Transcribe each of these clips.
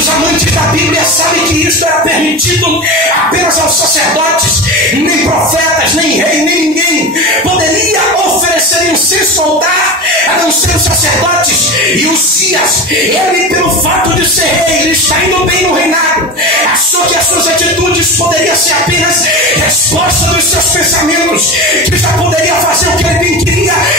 Os amantes da Bíblia sabem que isto era permitido apenas aos sacerdotes. Nem profetas, nem rei, nem ninguém poderia oferecer incenso ao altar, a não ser os sacerdotes. E Uzias, ele, pelo fato de ser rei, ele está indo bem no reinado, achou que as suas atitudes poderiam ser apenas resposta dos seus pensamentos, que já poderia fazer o que ele bem queria,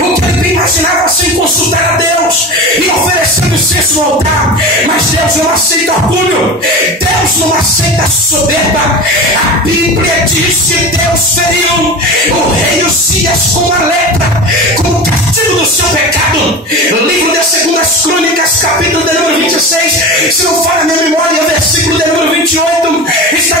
o que ele bem imaginava, sem consultar a Deus e oferecendo incenso no altar. Mas Deus não aceita orgulho, Deus não aceita soberba. A Bíblia diz que Deus feriu o rei Uzias com uma lepra, como castigo do seu pecado. No livro de 2 Crônicas, capítulo de número 26, se não falha a minha memória, versículo de número 28, está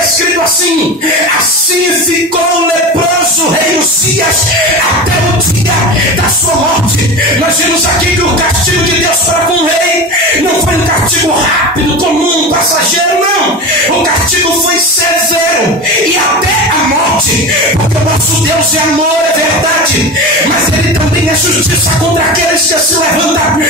escrito assim: assim ficou o leproso rei Uzias até o dia da sua morte. Nós vimos aqui que o castigo de Deus para com o rei não foi um castigo rápido, comum, passageiro, não. O castigo foi severo e até a morte, porque o nosso Deus é amor, é verdade, mas ele também é justiça contra aqueles que se levantam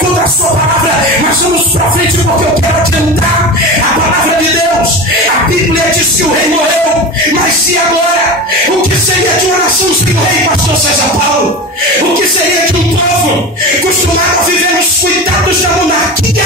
contra a sua palavra. Mas vamos para frente, porque eu quero adiantar a palavra de Deus. A Bíblia diz que o rei morreu, mas e agora? O que seria de uma nação sem o rei, pastor César Paulo? O que seria de um povo acostumado a viver nos cuidados da monarquia,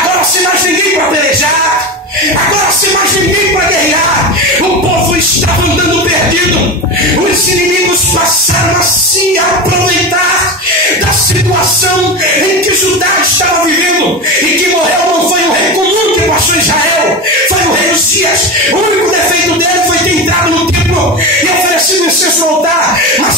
agora sem mais ninguém para pelejar, agora sem mais ninguém para guerrear? O povo estava andando perdido. Os inimigos passaram a se aproveitar da situação em que Judá estava vivendo. E que morreu não foi um rei comum que passou Israel, foi o rei Uzias. O único defeito dele foi ter entrado no templo e oferecido incenso no altar. Mas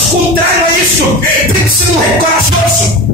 contrário a isso, pense num rei corajoso,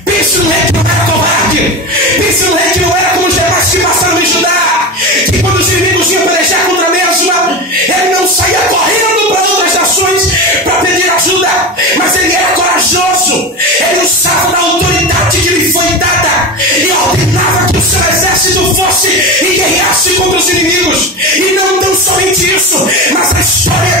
pense num rei que não era covarde, pense num rei que não era como os demais que passaram em Judá, que quando os inimigos vinham pelejar contra a mesma, ele não saía correndo para outras nações para pedir ajuda, mas ele era corajoso. Ele usava da autoridade que lhe foi dada e ordenava que o seu exército fosse e guerreasse contra os inimigos. E não tão somente isso, mas a história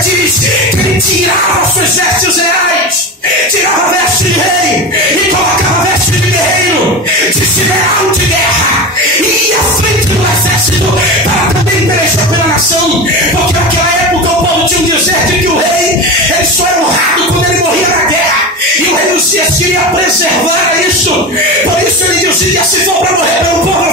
diz que ele tirava os seus vestes reais, tirava a veste de rei e colocava a veste de guerreiro, de general de guerra, e ia à frente do exército para também pelejar pela nação. Porque naquela época o povo tinha um dizer de que o rei, ele só era honrado quando ele morria na guerra, e o rei Uzias queria preservar isso. Por isso ele dizia: se for para morrer pelo povo, eu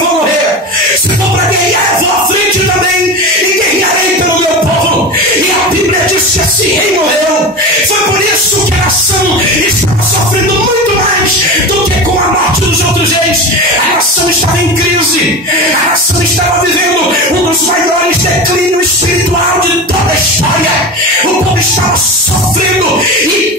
vou morrer. Se for para guerrear, eu vou à frente também e guerrearei pelo meu povo. E a Bíblia diz que esse rei morreu. Foi por isso que a nação estava sofrendo muito mais do que com a morte dos outros reis. A nação estava em crise, a nação estava vivendo um dos maiores declínios espiritual de toda a história. O povo estava sofrendo, e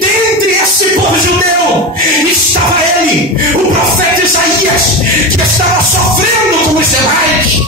dentre esse povo judeu estava ele, o profeta Isaías, que estava sofrendo como os demais,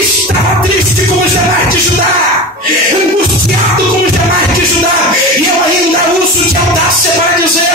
estava triste como os demais de Judá, angustiado como os demais de Judá. E eu ainda uso de audácia para dizer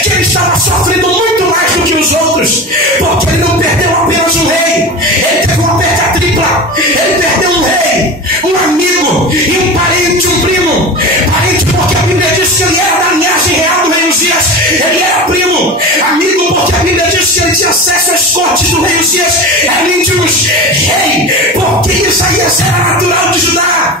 que ele estava sofrendo muito mais do que os outros, porque ele não perdeu apenas um rei, ele teve uma perda tripla. Ele perdeu um rei, um amigo e um parente, um primo. Parente porque a Bíblia diz que ele era da linhagem real do rei Uzias, ele era primo. Amigo porque a Bíblia diz que ele tinha acesso às cortes do rei Uzias, eram íntimos. Rei porque Isaías era natural de Judá,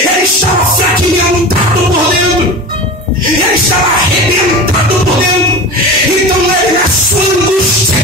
ele estava fragmentado por dentro, ele estava arrebentado por dentro. Então ele, na sua angústia,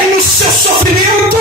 ele no seu sofrimento,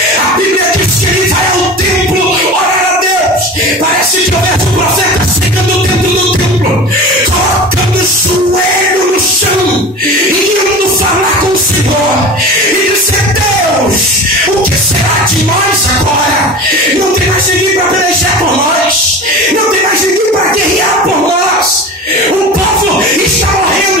a Bíblia diz que ele vai ao templo orar a Deus. Parece que houvesse um profeta chegando dentro do templo, colocando o joelho no chão e indo falar com o Senhor e dizer: Deus, o que será de nós agora? Não tem mais ninguém para pelejar por nós, não tem mais ninguém para guerrear por nós. O povo está morrendo,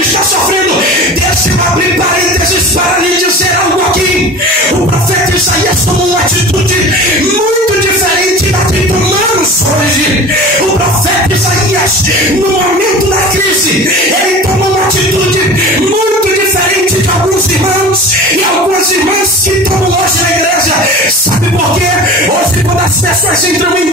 está sofrendo. Deixa eu abrir parênteses para lhe dizer algo aqui. O profeta Isaías tomou uma atitude muito diferente da que tomamos hoje. O profeta Isaías, no momento da crise, ele tomou uma atitude muito diferente de alguns irmãos e algumas irmãs que tomam hoje na igreja. Sabe por quê? Hoje, quando as pessoas entram em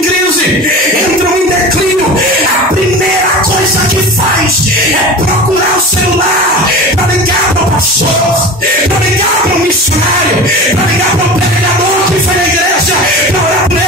crise, entram em declínio, a primeira coisa que faz é procurar o celular para ligar para o pastor, para ligar para o missionário, para ligar para o pregador que foi na igreja, para orar por ele.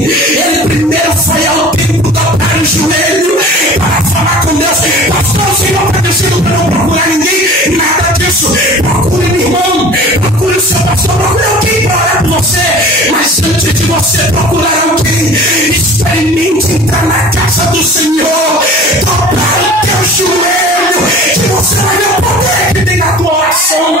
você procurar alguém, experimente entrar na casa do Senhor, dobrar o teu joelho, que você vai ver o poder que tem na tua oração.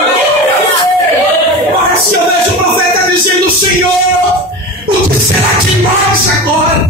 Parece que eu vejo o profeta dizendo: Senhor, o que será de nós agora?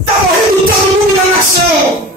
Está morrendo todo mundo na nação.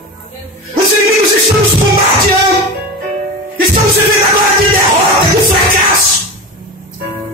Os inimigos estão nos bombardeando. Estamos vivendo agora de derrota, de fracasso.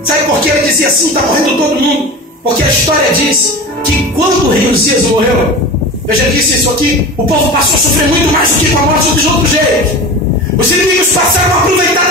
Sabe por que ele dizia assim: está morrendo todo mundo? Porque a história diz que quando o rei Uzias morreu, eu já disse isso aqui, o povo passou a sofrer muito mais do que com a morte dos outros reis. Os inimigos passaram a aproveitar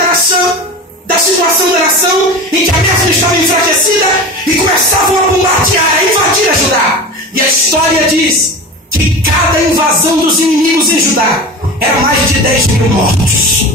da situação da nação em que a mesa estava enfraquecida e começavam a bombardear, a invadir a Judá. E a história diz que cada invasão dos inimigos em Judá era mais de 10 mil mortos.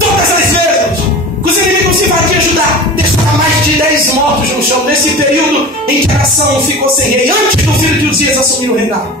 Todas as vezes que os inimigos invadiam Judá, deixavam mais de 10 mortos no chão, nesse período em que a nação ficou sem rei, antes do filho de Uzias assumir o reinado.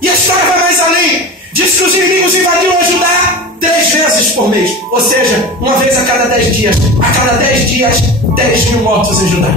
E a história vai mais além. Diz que os inimigos invadiam a Judá 3 vezes por mês, ou seja, uma vez a cada 10 dias. A cada 10 dias, 10 mil mortos em Judá.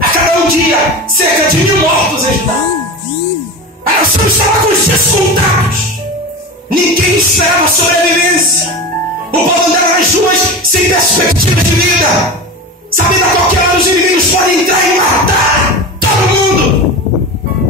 A cada um dia, cerca de 1000 mortos em Judá. A nação estava com os dias contados. Ninguém esperava sobrevivência. O povo andava nas ruas sem perspectiva de vida, sabendo a qualquer hora os inimigos podem entrar e matar todo mundo.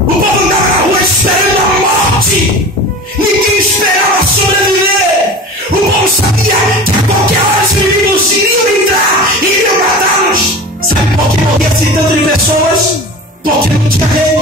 O povo andava na rua esperando a morte. Ninguém esperava sobreviver. O povo sabia que a qualquer hora os inimigos iriam entrar e iriam matá-los. Sabe por que morria-se tanto de pessoas? Porque não tinha rei.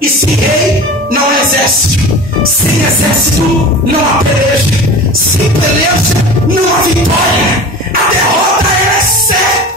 E sem rei não há exército. Sem exército não há peleja. Sem peleja não há vitória. A derrota ela é certa.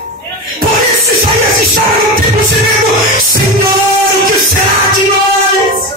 Por isso Isaías estava no templo dizendo: Senhor, o que será de nós?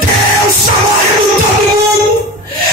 Deus está morrendo todo mundo.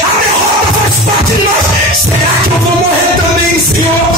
A derrota faz parte de nós. Será que eu vou morrer também, Senhor?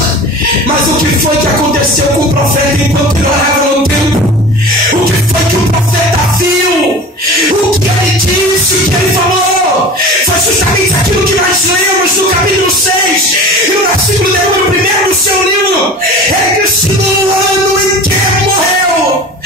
Mas o que foi que aconteceu com o profeta enquanto ele orava no templo? O que foi que o profeta viu? O que ele disse, o que ele falou? Foi justamente aquilo que nós lemos no capítulo 6 e no versículo 1 do seu livro. Ele disse: no ano em que morreu,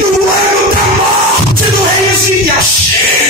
no ano da morte do rei Uzias,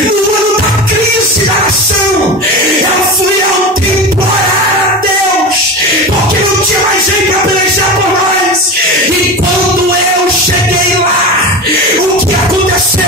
no ano da crise da nação, eu fui ao templo orar a Deus, porque não tinha mais gente para pelejar por nós. E quando eu cheguei lá, o que aconteceu?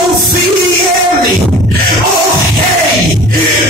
Eu vi ele, o rei,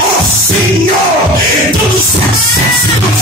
o Senhor dos exércitos.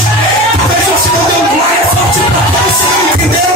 Talvez você não deu glória forte para você, não entendeu?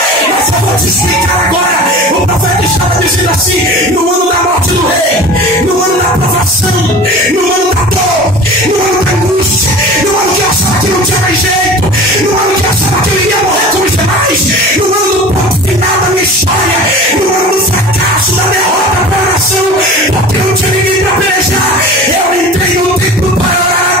Mas eu vou te explicar agora. O profeta estava dizendo assim: no ano da morte do rei, no ano da provação, no ano da dor, no ano da angústia, no ano que eu achava que não tinha mais jeito, no ano que eu achava que eu iria morrer como os demais, no ano do ponto final da minha história, no ano do fracasso, da derrota para a nação, porque não tinha ninguém para pelejar, eu entrei no templo para orar a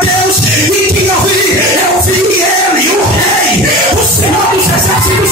Deus. E quem eu vi ele, o rei, o Senhor dos exércitos.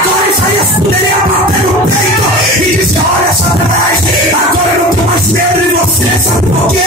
Agora Isaías poderia bater no peito e dizer: olha, Satanás, agora eu não tenho mais medo de você. Sabe por quê?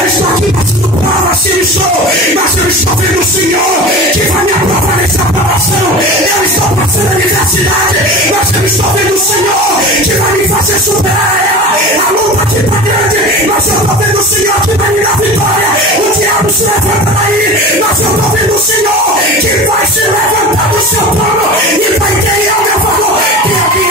Eu estou aqui passando prova, sim estou, mas eu estou vendo o Senhor que vai me aprovar nessa aprovação. Eu estou passando a necessidade, mas eu estou vendo o Senhor que vai me fazer superar ela. A luta aqui está grande, mas eu estou vendo o Senhor que vai me dar vitória. O diabo se levanta daí, mas eu estou vendo o Senhor que vai se levantar do seu trono e vai ter ao meu favor. Tem alguém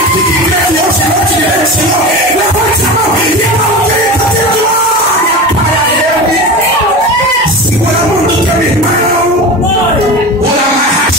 aqui que crê hoje à noite de ver o Senhor? Levante a mão e fala que ele está tendo glória para ele. Segura a mão do teu irmão. Ora mais,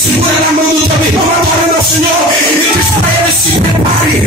segura na mão do teu irmão, adorando ao Senhor, e diz para ele: se prepare.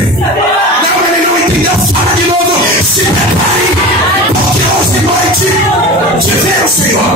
Não, ele não entendeu, fala de novo: se prepare, porque hoje de noite te vê o Senhor.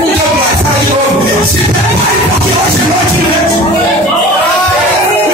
Não deu mais, fala de novo: se prepare, porque hoje de noite te vê o Senhor.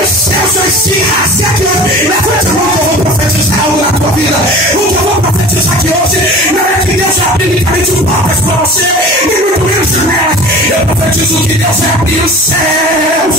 Os céus vão se rasgar aqui hoje. Levante a mão que eu vou profetizar algo na tua vida. O que eu vou profetizar aqui hoje não é que Deus vai abrir unicamente portas para você, e muito menos janelas. Eu profetizo que Deus vai abrir os céus,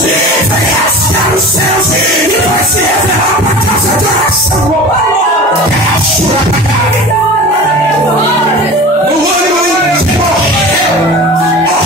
vai rasgar os céus e vai se revelar para a casa de oração. No ano em que morreu, o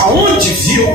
aonde viu?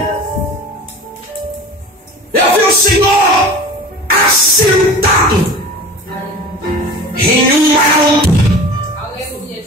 Eu vi o Senhor assentado em um alto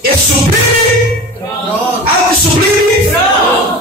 e sublime, alto e sublime,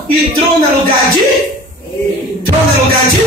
e trono é lugar de? Trono é lugar de?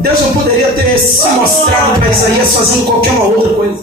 Deus não poderia ter se mostrado para Isaías fazendo qualquer uma outra coisa.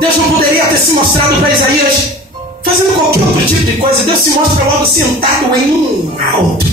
Deus não poderia ter se mostrado para Isaías fazendo qualquer outro tipo de coisa. Deus se mostra logo sentado em um alto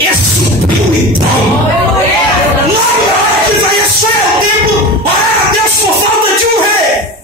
e sublime trono. Logo na hora que Isaías foi ao templo orar a Deus por falta de um rei,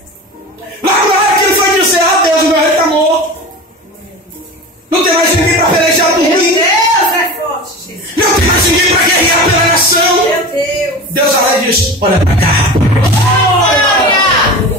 logo na hora que ele foi dizer: ah, Deus, meu rei está morto, não tem mais ninguém para pelejar por mim, não tem mais ninguém para guerrear pela nação. Deus vai lá e diz: olha para cá.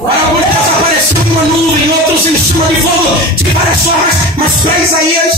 Alguns Deus apareceu em uma nuvem, outros em cima de fogo, de várias formas, mas para Isaías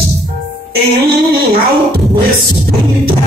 em um alto e sublime trono.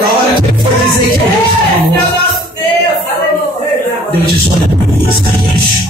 Na hora que ele foi dizer que o rei estava morto, Deus disse: olha para mim, Isaías.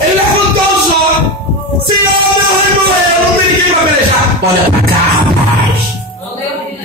Ele levantou os olhos: Senhor, meu rei morreu, não tem ninguém para pelejar. Olha para cá, rapaz.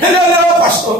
Ele olhou, pastor,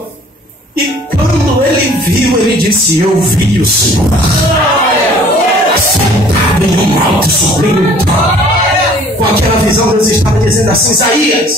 e quando ele viu, ele disse: eu vi o Senhor assentado em um alto e sublime trono. Com aquela visão, Deus estava dizendo assim: Isaías,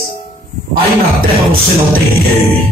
aí na terra você não tem rei,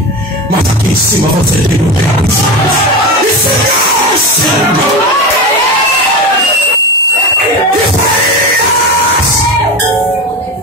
mas aqui em cima você tem um Deus. E Senhor, Senhor, Isaías,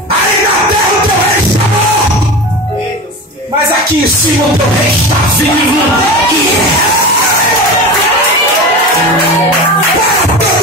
aí na terra o teu rei está morto, mas aqui em cima o teu rei está vivo. Para